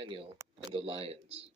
Daniel and the Lions.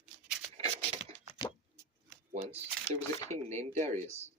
Once there was a king named Darius.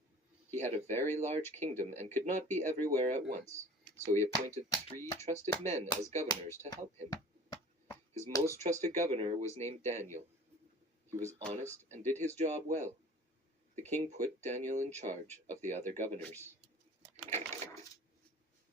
He had a very large kingdom and could not be everywhere at once, so he appointed 3 trusted men as governors to help him. His most trusted governor was named Daniel. He was honest and did his job well. The king put Daniel in charge of the other governors.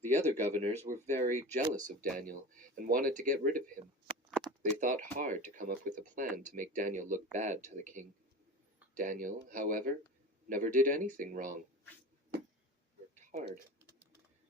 The other governors were very jealous of Daniel and wanted to get rid of him. They thought hard to come up with a plan to make Daniel look bad to the king. Daniel, however, never did anything wrong. Worked hard.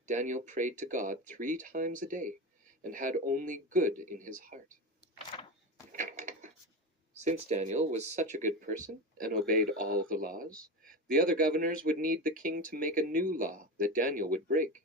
Daniel prayed to God 3 times a day and had only good in his heart. Since Daniel was such a good person and obeyed all the laws, the other governors would need the king to make a new law that Daniel would break.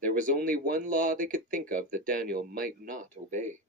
There was only one law they could think of that Daniel might not obey.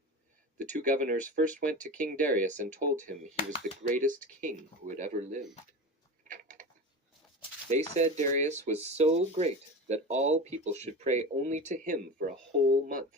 The 2 governors first went to King Darius and told him he was the greatest king who had ever lived. They said Darius was so great that all people should pray only to him for a whole month.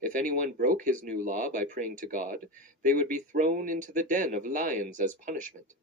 If anyone broke his new law by praying to God, they would be thrown into the den of lions as punishment.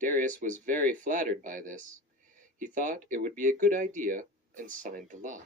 Darius was very flattered by this. He thought it would be a good idea and signed the law.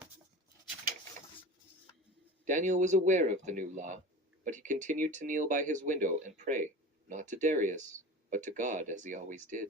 Daniel was aware of the new law, but he continued to kneel by his window and pray, not to Darius, but to God as he always did.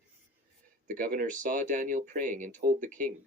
The governors saw Daniel praying and told the king.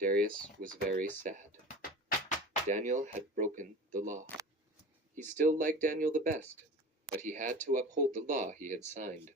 Darius was very sad. Daniel had broken the law. He still liked Daniel the best, but he had to uphold the law he had signed.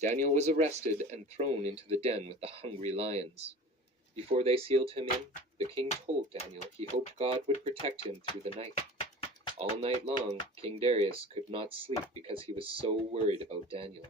Daniel was arrested and thrown into the den with the hungry lions. Before they sealed him in, the king told Daniel he hoped God would protect him through the night. All night long, King Darius could not sleep because he was so worried about Daniel.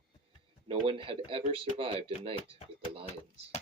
No one had ever survived a night with the lions.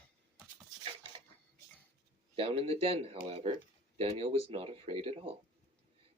Down in the den, however, Daniel was not afraid at all.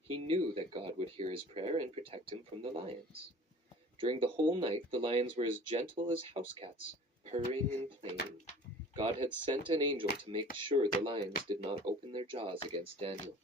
He knew that God would hear his prayer and protect him from the lions. During the whole night, the lions were as gentle as house cats, purring and playing. God had sent an angel to make sure the lions did not open their jaws against Daniel.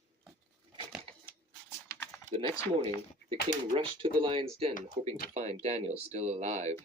The next morning, the king rushed to the lion's den, hoping to find Daniel still alive.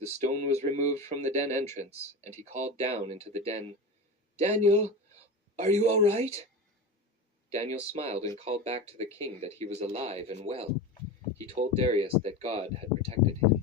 The stone was removed from the den entrance, and he called down into the den, "Daniel, are you all right?" Daniel smiled and called back to the king that he was alive and well. He told Darius that God had protected him.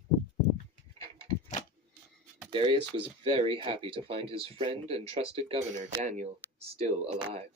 Darius was very happy to find his friend and trusted governor, Daniel, still alive.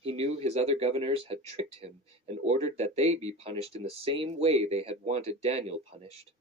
He knew his other governors had tricked him and ordered that they be punished in the same way they had wanted Daniel punished.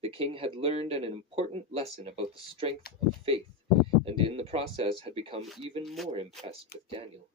The king had learned an important lesson about the strength of faith, and in the process had become even more impressed with Daniel.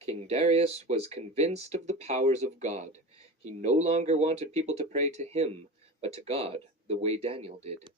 King Darius was convinced of the powers of God. He no longer wanted people to pray to him, but to God, the way Daniel did.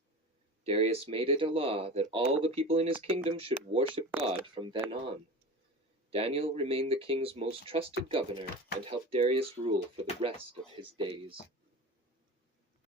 Darius made it a law that all the people in his kingdom should worship God from then on. Daniel remained the king's most trusted governor and helped Darius rule for the rest of his days.